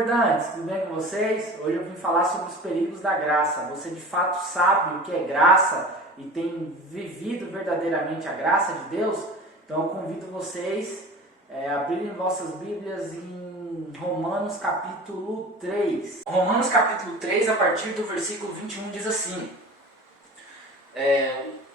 concordantes, tudo bem com vocês? Hoje eu vim falar sobre os perigos da graça. Você de fato sabe o que é graça e tem vivido verdadeiramente a graça de Deus? Então eu convido vocês a abrirem vossas Bíblias em Romanos capítulo 3. Romanos capítulo 3, a partir do versículo 21, diz assim.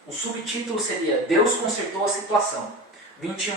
O subtítulo seria Deus consertou a situação. 21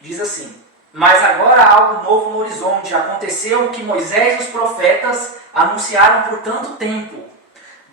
diz assim: mas agora há algo novo no horizonte. Aconteceu o que Moisés e os profetas anunciaram por tanto tempo.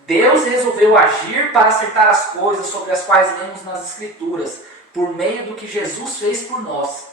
Deus resolveu agir para acertar as coisas sobre as quais lemos nas Escrituras, por meio do que Jesus fez por nós.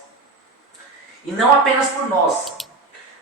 E não apenas por nós,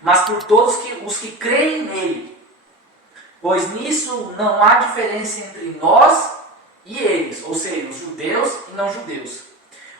mas por todos os que creem nele. Pois nisso não há diferença entre nós e eles, ou seja, os judeus e não judeus.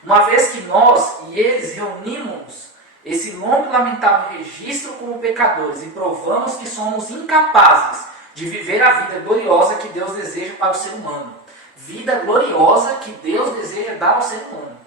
Uma vez que nós e eles reunimos esse longo e lamentável registro como pecadores e provamos que somos incapazes de viver a vida gloriosa que Deus deseja para o ser humano. Vida gloriosa que Deus deseja dar ao ser humano.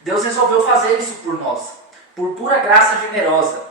Deus resolveu fazer isso por nós, por pura graça generosa.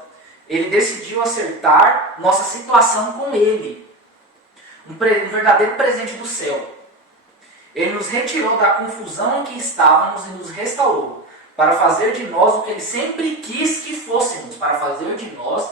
Ele decidiu acertar nossa situação com Ele. Um verdadeiro presente do céu. Ele nos retirou da confusão em que estávamos e nos restaurou, para fazer de nós o que Ele sempre quis que fôssemos, para fazer de nós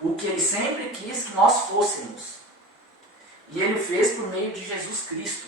o que Ele sempre quis que nós fôssemos. E Ele fez por meio de Jesus Cristo.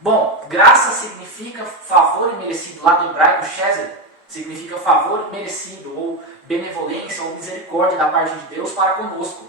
Bom, graça significa favor imerecido, lá do hebraico chesed, significa favor merecido, ou benevolência, ou misericórdia da parte de Deus para conosco.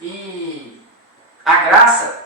E a graça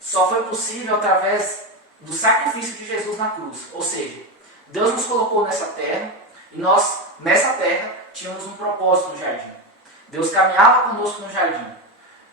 só foi possível através do sacrifício de Jesus na cruz. Ou seja, Deus nos colocou nessa terra e nós, nessa terra, tínhamos um propósito no jardim. Deus caminhava conosco no jardim,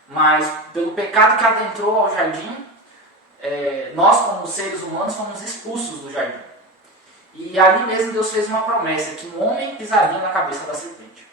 mas pelo pecado que adentrou ao jardim, nós como seres humanos fomos expulsos do jardim. E ali mesmo Deus fez uma promessa, que um homem pisaria na cabeça da serpente.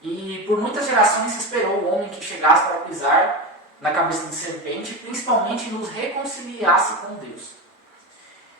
E por muitas gerações se esperou o homem que chegasse para pisar na cabeça de serpente, principalmente nos reconciliasse com Deus.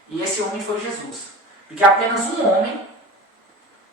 E esse homem foi Jesus. Porque apenas um homem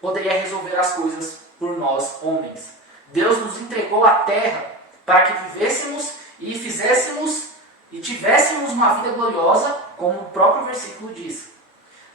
poderia resolver as coisas por nós, homens. Deus nos entregou a terra para que vivêssemos e fizéssemos e tivéssemos uma vida gloriosa, como o próprio versículo diz.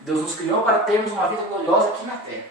Deus nos criou para termos uma vida gloriosa aqui na terra.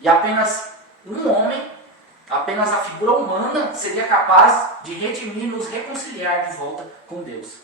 E apenas um homem, apenas a figura humana, seria capaz de redimir e nos reconciliar de volta com Deus.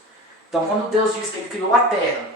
Então, quando Deus diz que Ele criou a terra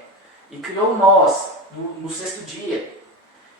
e criou nós no sexto dia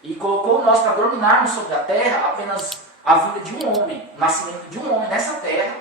e colocou nós para dominarmos sobre a terra, apenas a vida de um homem, o nascimento de um homem nessa terra,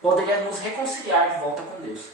poderia nos reconciliar de volta com Deus.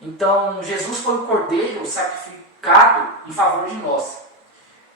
Então, Jesus foi o cordeiro sacrificado em favor de nós.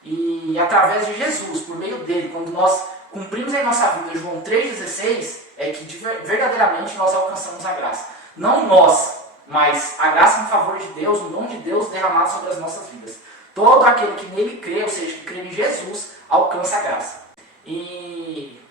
E através de Jesus, por meio dele, quando nós cumprimos em nossa vida João 3,16, é que verdadeiramente nós alcançamos a graça. Não nós, mas a graça em favor de Deus, o dom de Deus derramado sobre as nossas vidas. Todo aquele que nele crê, ou seja, que crê em Jesus, alcança a graça. E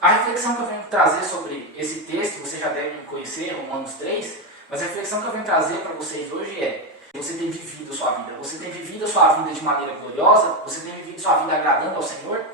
a reflexão que eu venho trazer sobre esse texto, vocês já devem conhecer, Romanos 3, mas a reflexão que eu venho trazer para vocês hoje é: você tem vivido a sua vida? Você tem vivido a sua vida de maneira gloriosa? Você tem vivido a sua vida agradando ao Senhor?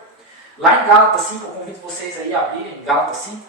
Lá em Gálatas 5, eu convido vocês aí a abrirem Gálatas 5.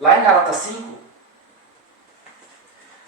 Lá em Gálatas 5,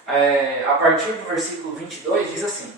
a partir do versículo 22, diz assim: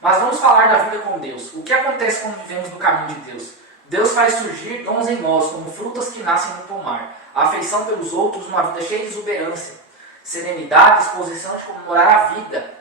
mas vamos falar da vida com Deus. O que acontece quando vivemos no caminho de Deus? Deus faz surgir dons em nós, como frutas que nascem no pomar. A afeição pelos outros, uma vida cheia de exuberância, serenidade, disposição de comemorar a vida,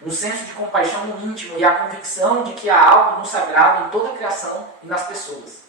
um senso de compaixão no íntimo e a convicção de que há algo no sagrado em toda a criação e nas pessoas.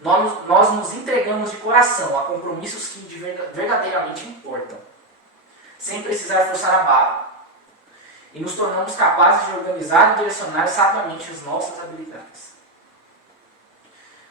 Nós nos entregamos de coração a compromissos que verdadeiramente importam, sem precisar forçar a barra. E nos tornamos capazes de organizar e direcionar sabiamente as nossas habilidades.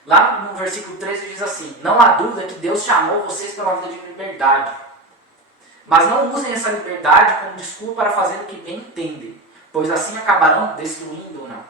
Lá no versículo 13 diz assim: não há dúvida que Deus chamou vocês para uma vida de liberdade. Mas não usem essa liberdade como desculpa para fazer o que bem entendem, pois assim acabarão destruindo ou não.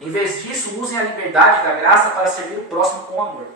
Em vez disso, usem a liberdade da graça para servir o próximo com amor.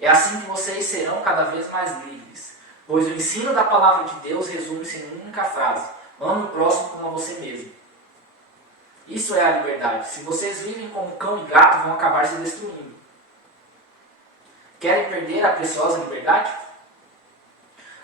É assim que vocês serão cada vez mais livres, pois o ensino da palavra de Deus resume-se em uma única frase: Ame o próximo como a você mesmo. Isso é a liberdade. Se vocês vivem como cão e gato, vão acabar se destruindo. Querem perder a preciosa liberdade?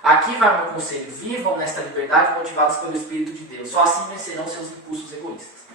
Aqui vai o meu conselho. Vivam nesta liberdade motivados pelo Espírito de Deus. Só assim vencerão seus impulsos egoístas.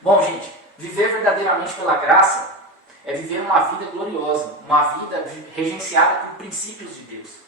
Bom, gente, viver verdadeiramente pela graça é viver uma vida gloriosa, uma vida regenciada por princípios de Deus.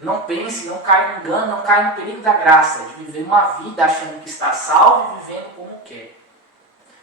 Não pense, não caia no engano, não caia no perigo da graça, de viver uma vida achando que está salvo e vivendo como quer.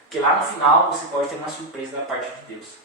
Porque lá no final você pode ter uma surpresa da parte de Deus.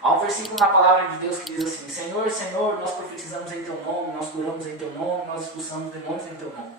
Há um versículo na palavra de Deus que diz assim: Senhor, Senhor, nós profetizamos em Teu nome, nós curamos em Teu nome, nós expulsamos demônios em Teu nome.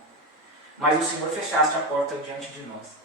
Mas o Senhor fechaste a porta diante de nós.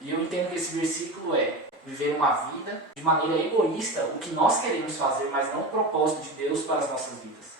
E eu entendo que esse versículo é viver uma vida de maneira egoísta, o que nós queremos fazer, mas não o propósito de Deus para as nossas vidas.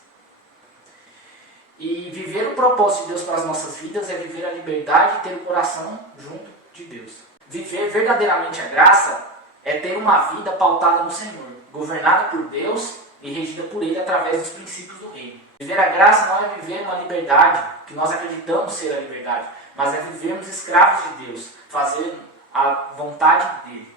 E viver o propósito de Deus para as nossas vidas é viver a liberdade e ter o coração junto de Deus. Viver verdadeiramente a graça é ter uma vida pautada no Senhor, governada por Deus e regida por Ele através dos princípios do reino. Viver a graça não é viver uma liberdade, que nós acreditamos ser a liberdade, mas é vivermos escravos de Deus, fazer a vontade dEle.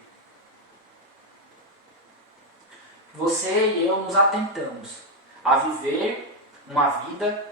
Você e eu nos atentamos a viver uma vida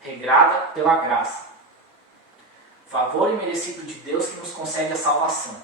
regrada pela graça. Favor imerecido de Deus que nos concede a salvação.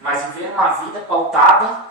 Mas viver uma vida pautada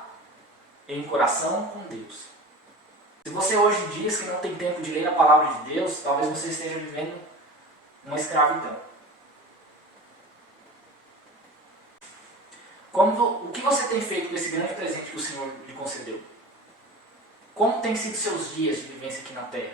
em coração com Deus. Se você hoje diz que não tem tempo de ler a palavra de Deus, talvez você esteja vivendo uma escravidão. O que você tem feito com esse grande presente que o Senhor lhe concedeu? Como têm sido seus dias de vivência aqui na Terra?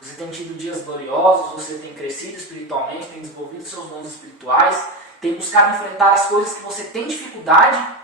Você tem tido dias gloriosos, você tem crescido espiritualmente, tem desenvolvido seus dons espirituais, tem buscado enfrentar as coisas que você tem dificuldade,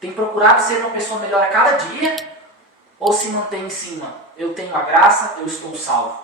tem procurado ser uma pessoa melhor a cada dia, ou se mantém em cima? Eu tenho a graça, eu estou salvo,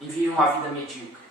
e vive uma vida medíocre.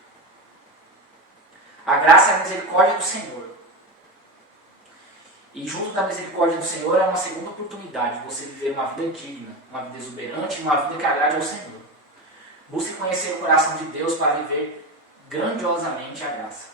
A graça é a misericórdia do Senhor. E junto da misericórdia do Senhor é uma segunda oportunidade de você viver uma vida digna, uma vida exuberante, uma vida que agrade ao Senhor. Busque conhecer o coração de Deus para viver grandiosamente a graça.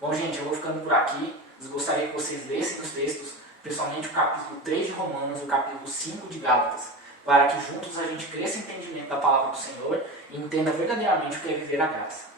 Bom, gente, eu vou ficando por aqui. Eu gostaria que vocês lessem os textos, principalmente o capítulo 3 de Romanos e o capítulo 5 de Gálatas, para que juntos a gente cresça em entendimento da palavra do Senhor e entenda verdadeiramente o que é viver a graça.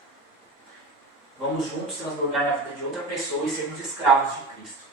Vamos juntos transbordar na vida de outra pessoa e sermos escravos de Cristo.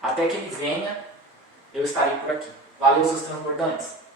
Até que Ele venha, eu estarei por aqui. Valeu, seus transbordantes!